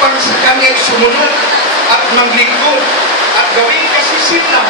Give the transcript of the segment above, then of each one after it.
upang sa kanya'y sumunod at maglingkod at gawing kasisidlan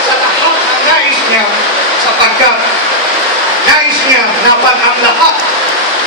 sa lahat ng nais niya, sapagkat nais niya na ang lahat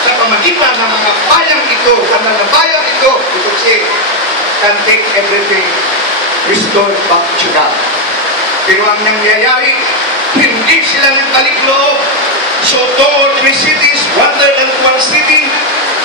sa pamagitan ng mga bayang ito, ang mga bayang ito, can take everything restored back to God. Pero ang nangyayari, hindi sila nagbalik loob. So toward 3 cities, rather than one city,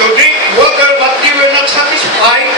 to drink water, but they were not satisfied.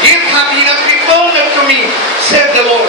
Yet have ye not returned unto me, said the Lord.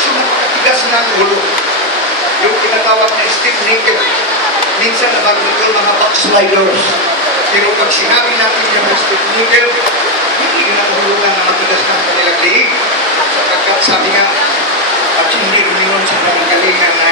So nakatigas na ang ulo. Yung pinatawag na stiff naked. Minsan nabagod mga backsliders. Pero pag sinabi natin yung stiff naked, hindi ginahulugan na matigas na ang kanilang liig. Sapagkat sabi nga, at hindi uminom sa kanilang na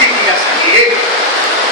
titigas ang liig.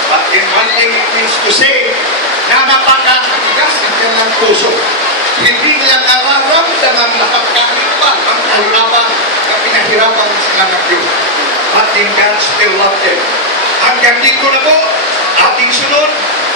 But in one thing it means to say, na napakatigas ang kanilang puso. Hindi nila nararamdaman lahat kahit pa ang kahirapan na pinahirapan sila ng Diyos. But in God still loved them. Hanggang dito na po, ating sunod,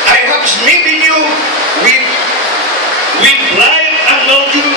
I have smitten you with blight and mildew,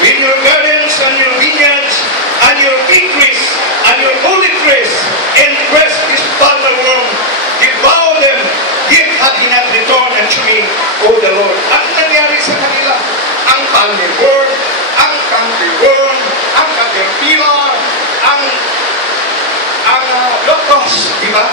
with your gardens and your vineyards, and your fig trees, and your olive trees, and press this palmer worm, devour them, yet have ye not returned unto me, O the Lord. Ang nangyari sa kanila, ang palmer worm, ang canker worm, ang caterpillar, ang locust, di ba?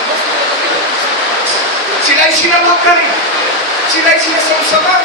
Sila'y sinalakan, sila'y sinasamsaman,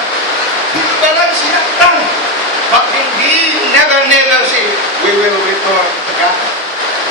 balang sinaktan, but hindi, never say, we will return to God.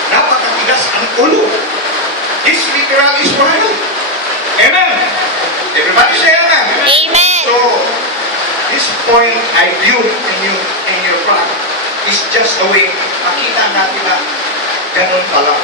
Napakatigas ang ulo. This literal Israel. Amen. Everybody say amen. Amen. So, this point I view in your front is just a way makita natin na ganun pala.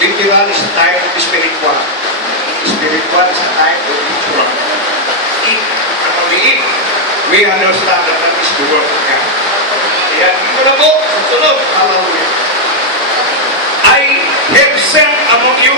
Literal is a type of spiritual. Spiritual is a type of literal. We understand that that is the word of God. Kaya dito na po, sunod, hallelujah. I have sent among you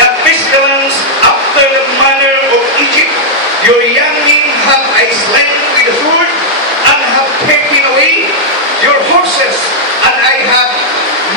the pestilence after the manner of Egypt. Your youngling have I slain with the sword, and have taken away your horses, and I have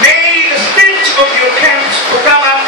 made the stench of your camps to come up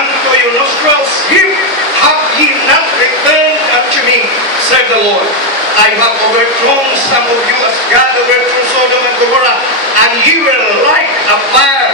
unto your nostrils. Here have ye not returned unto me, said the Lord. I have overthrown some of you as God overthrew Sodom and Gomorrah, and you were like a fire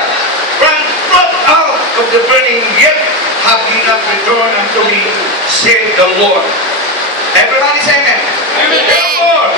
burnt out of the burning, yet have ye not returned unto me, said the Lord. Everybody say amen. Amen. Therefore,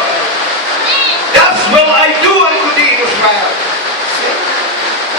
that's what I do unto thee, Israel.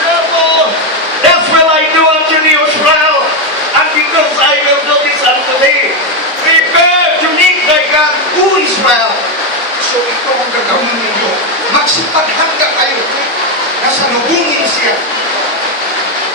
Therefore, that's what I do unto thee, Israel, and because I will do this unto thee, prepare to meet thy God, who Israel. So ito ang gagawin ninyo. Magsipaghanda kayo na salubungin siya.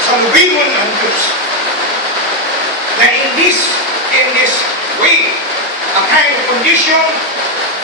Salubingon ang Diyos. Na in this way, a kind of condition,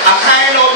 a kind of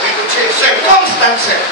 we could say circumstances,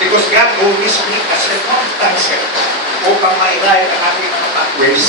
because God always make a circumstances upang mailay ang ating mga pathways.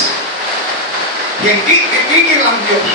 Hindi titigil ang Diyos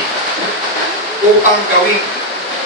upang gawin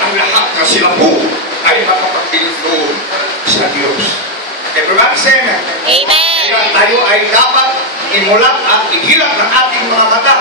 ang lahat na sila po ay makapagpilit doon sa Diyos. Everybody say amen. Amen. Kaya tayo ay dapat imulat at ihilak ng ating mga mata.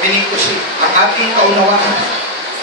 Meaning to say, ang ating kaunawaan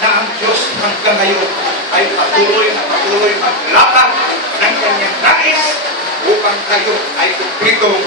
na ang Diyos hanggang ngayon ay patuloy maglatag ng kanyang nais upang tayo ay kumplitong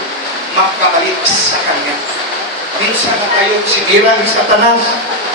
makabalik sa Kanya. Minsan na tayong sinira ni Satanas,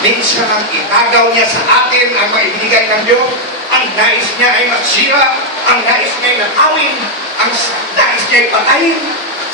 minsan ang inagaw niya sa atin ang maibigay ng Diyos, ang nais niya ay magsira, ang nais niya ay nakawin, ang nais niya ay patayin,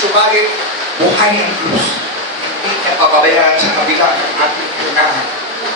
subalit buhay ang Diyos. Hindi niya papabayaan sa kabila ng ating pinungahan.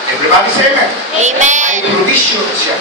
Everybody say amen. Amen. May provision siya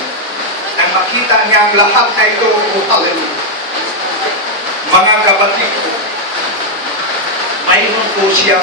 nang makita niya ang lahat na ito. Oh, hallelujah. Mga kapatid ko, mayroon po siya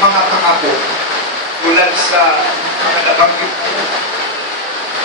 mga pangako tulad sa mga nabanggit ko.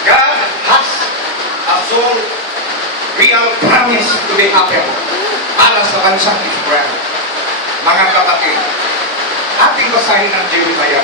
God has a soul real promise to be happen para sa bansang Israel. Mga kapatid, ating basahin ang Jeremiah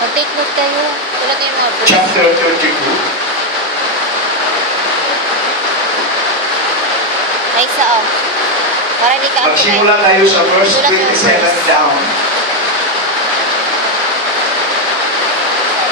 Mag-take note kayo. Tulad yung mga chapter 32. Para di ka Magsimula tayo sa verse 27 down.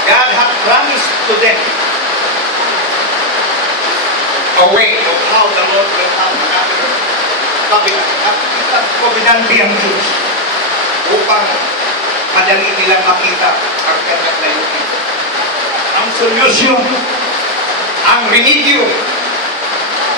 God had promised to them a way of how the Lord will have another covenant. At covenant ang Diyos upang madali nilang makita ang kanyang layunin. Ang solusyon, ang remedyo,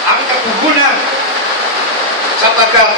ang katugunan, sapagkat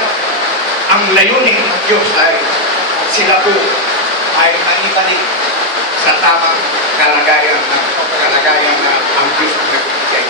ang layunin ng Diyos ay sila po ay manibalik sa tamang kalagayan na ang Diyos ang nagbibigay.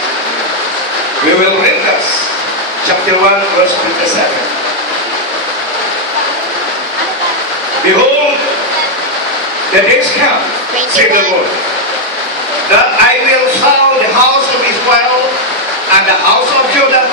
We will read this. Chapter 1, verse 27. Behold, the days come, said the Lord, that I will sow the house of Israel and the house of Judah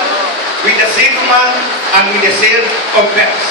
with the seed of man and with the seed of bears.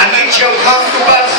And it shall come to pass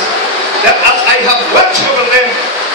that as I have watched over them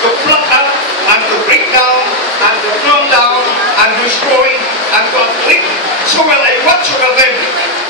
to pluck up and to break down and to throw down and destroy and to afflict, so will I watch over them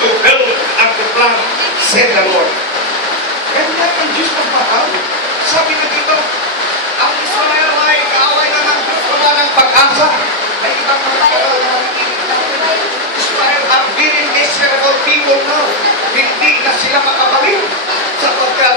to build and to plant, said the Lord. Ganyan ang Diyos ng mahal. Sabi na dito, ang Israel ay kaaway na ng Diyos wala ng pag-asa. May ibang mga Israel have been miserable people now. Hindi na sila makabalik. Sapagkat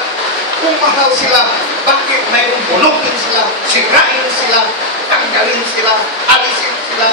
kung mahal sila, bakit mayroong bulutin sila, sirain sila, tanggalin sila, alisin sila.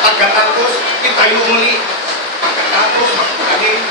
Pagkatapos, itayo muli. Pagkatapos, magpagaling.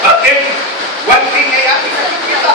But then, one thing ay ating nakikita,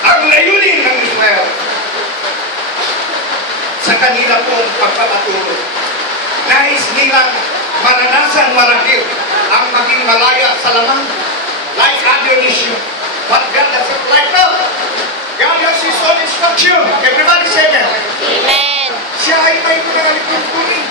ang layunin ng Israel sa kanila pong pagpapatuloy. Nais nilang maranasan marahil ang maging malaya sa lamang like other nation. But God doesn't like that. God has His own instruction. Everybody say that. Amen. Siya ay may pinagalituntunin.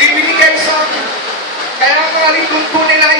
Ibinigay sa akin. Kaya ang pinagalituntunin ay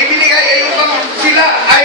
ibinigay ay upang sila ay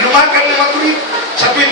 lumakan na matuloy sa 20.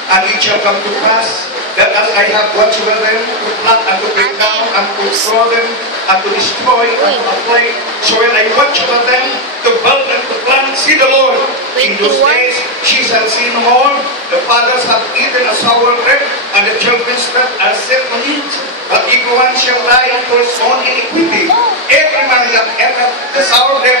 And it shall come to pass that as I have watched over them to plant and to break down and to throw them and to destroy and to afflict, so will I watch over them to build and to plant, see the Lord. In those days she shall see no more. The fathers have eaten a sour bread, and the children's bread are set on it. But every one shall die for his own iniquity. Every man that eateth the sour bread,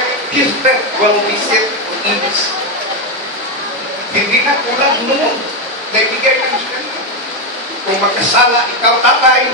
his bread will be set on it. Hindi na kulang noon. Naibigay ng Diyos. Kung magkasala, ikaw tatay,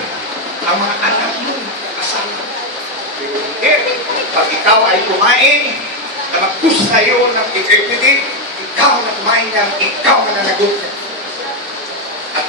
ang mga anak mo magkasala. Pero hindi. Pag ikaw ay kumain, na mag-push sa'yo ng iniquity, ikaw na kumain niya, ikaw na nanagot niya. At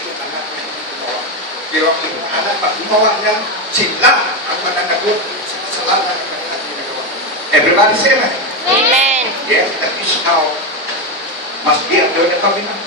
yung anak niya gumawa. Pero ang yung anak, pag gumawa niya, sila ang mananagot sa kasalanan ng kanilang ginagawa. Everybody say amen. Amen. Yes, that is how must be under the covenant.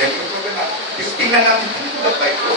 Then yung covenant. Tingnan natin dito na tayo.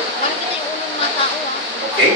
Okay?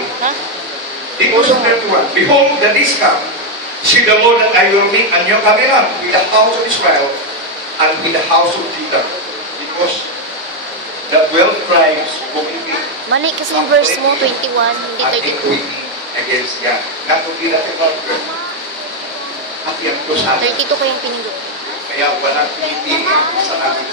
It was on 31. Behold, the days come, see the Lord that I will make a new covenant with the house of Israel and with the house of Judah. Because the 12 tribes committed Mali kasi yung verse mo, 21, hindi 32. against God. Not to be that about God. At yan po sa 32 ko yung pinindot. kaya walang pinipili sa natin.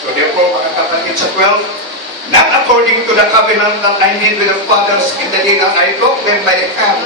So therefore, mga kapatid sa 12, not according to the covenant that I made with the fathers in the day that I took them by the hand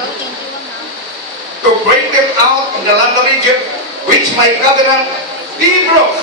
to bring them out of the land of Egypt, which my covenant they broke.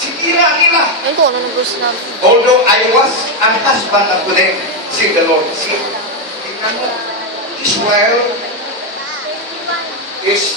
Sinira nila. Ayun ko, ano ng verse namin? Although I was an husband unto them, said the Lord. See, tingnan mo, Israel is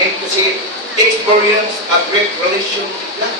made to see experience a great relation with God.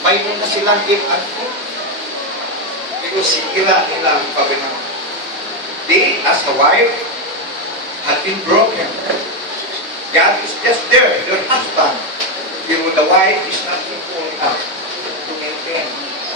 Mayroon na silang give and go. Pero sinira nila ang covenant. They, as a wife, had been broken. God is just there, their husband. Pero the wife is not equal enough to maintain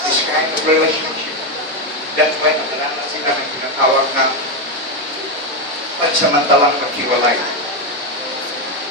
this kind of relationship. That's why nakalanan sila ng tinatawag na pansamantalang paghiwalay.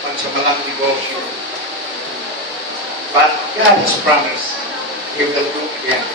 Pansamantalang divorce. But God has promised He will do again.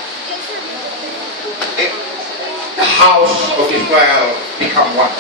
The house of Israel become one.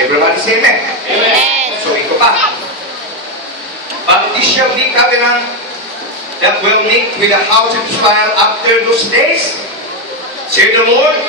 Everybody say amen. Amen. So ito pa. But this shall be covenant that will make with the house of Israel after those days, say the Lord,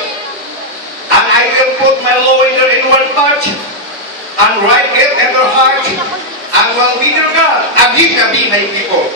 and I will put my law in their inward part, and write it in their heart, and will be their God, and ye shall be my people.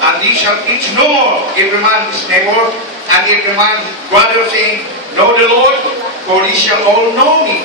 And ye shall teach no more every man his neighbor, and every man brother, saying, Know the Lord, for ye shall all know me,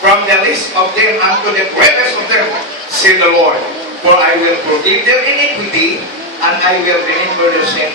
from the least of them unto the greatest of them, say the Lord. For I will forgive their iniquity, and I will remember their sin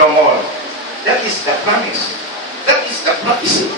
no more. That is the promise. That is the prophecy.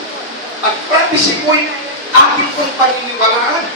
At prophecy po ay ating pong paniniwalaan.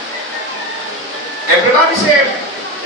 Everybody say,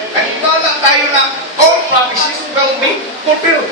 naniwala tayo na all prophecies will be fulfilled.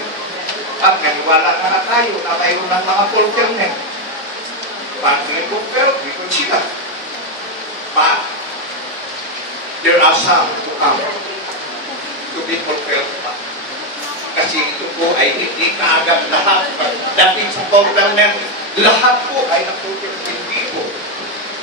At naniwala na tayo na mayroon ng mga fulfillment. Paano fulfilled? We could see that. But there are some to come to be fulfilled pa. Kasi ito po ay hindi kaagad lahat. Dating sa fulfillment, lahat po ay na-fulfill. Hindi po.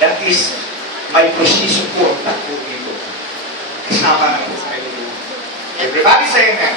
That is, may proseso po ang takbo dito. Kasama na po tayo. Everybody say amen.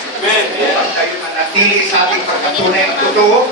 Upang tayo manatili sa ating pagkatunay ng totoo,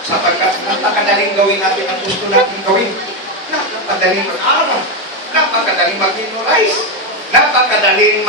sapagkat napakadaling gawin natin ang gusto natin gawin. Napakadaling mag-aral. Napakadaling mag-memorize. Napakadaling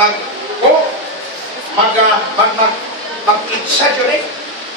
mag-exaggerate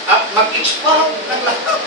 at mag-expound ng lahat.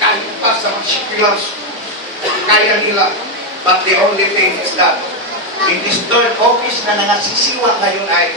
Kahit pa sa mga seculars, kaya nila. But the only thing is that in this third office na nangasisiwa ngayon ay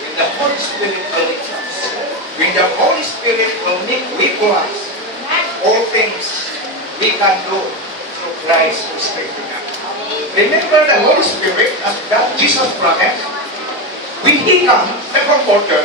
when the Holy Spirit will reach us, when the Holy Spirit will make way for us, all things we can do through Christ who strengthens us. Remember the Holy Spirit as that Jesus promised. When He comes, the Comforter,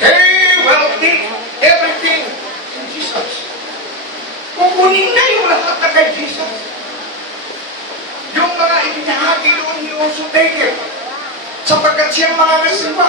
He will take everything in Jesus. Kukunin na yung lahat na kay Jesus. Yung mga itinahagi doon, He also take it. Sapagkat siyang mga nasiwa.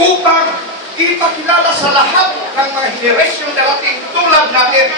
Upang ipakilala sa lahat ng mga henerasyon darating tulad natin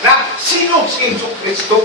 na sino si Jesus Kristo.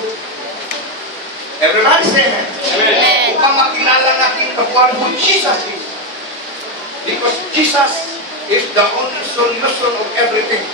Everybody say amen. Amen. Upang makilala natin kapuan who Jesus is. Because Jesus is the only solution of everything.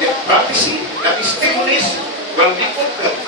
The prophecy, the testimonies will be fulfilled.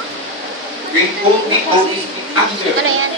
We will be only under Ano yan?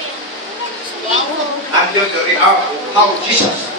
the reality of how Jesus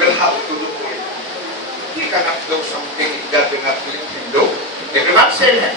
will have to do it. He cannot do something that will not let Him do. Everybody say amen.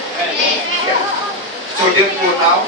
Yeah. So therefore now,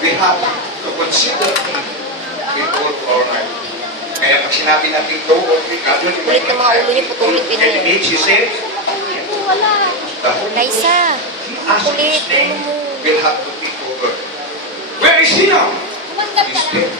we have to consider Him in all our life. Kaya pag sinabi natin go, Ulit na mga ulo niyo, putulin pinay. and she said, Wala. the Holy Ghost, Liza. as His name, will have to take over. Where is He now? He's dead.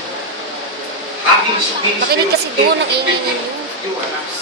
Having ministry Makinig kasi doon ang ingay ninyo. you and us.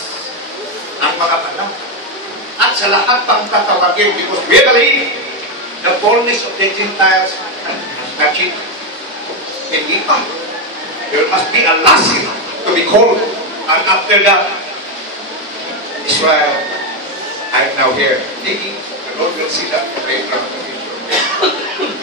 Ang mga banal. At sa lahat pang tatawagin, because we believe the fullness of the Gentiles has achieved. Hindi pa. There must be a last to be called. And after that, Israel, I'm now here. Maybe the Lord will see that right from the future.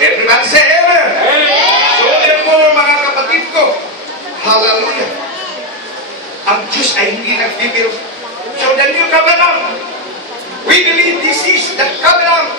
Everybody say amen. So therefore, mga kapatid ko, hallelujah. Ang Diyos ay hindi nagbibil. So the new covenant, we believe this is the covenant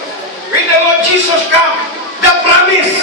when the Lord Jesus come, the promise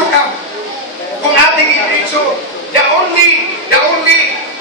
to come. Kung ating i-so, the only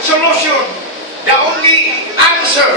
solution, the only answer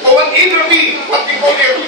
for whatever be what we call it,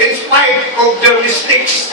in spite of the mistakes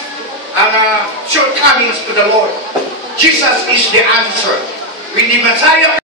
and shortcomings to the Lord, Jesus is the answer. When the Messiah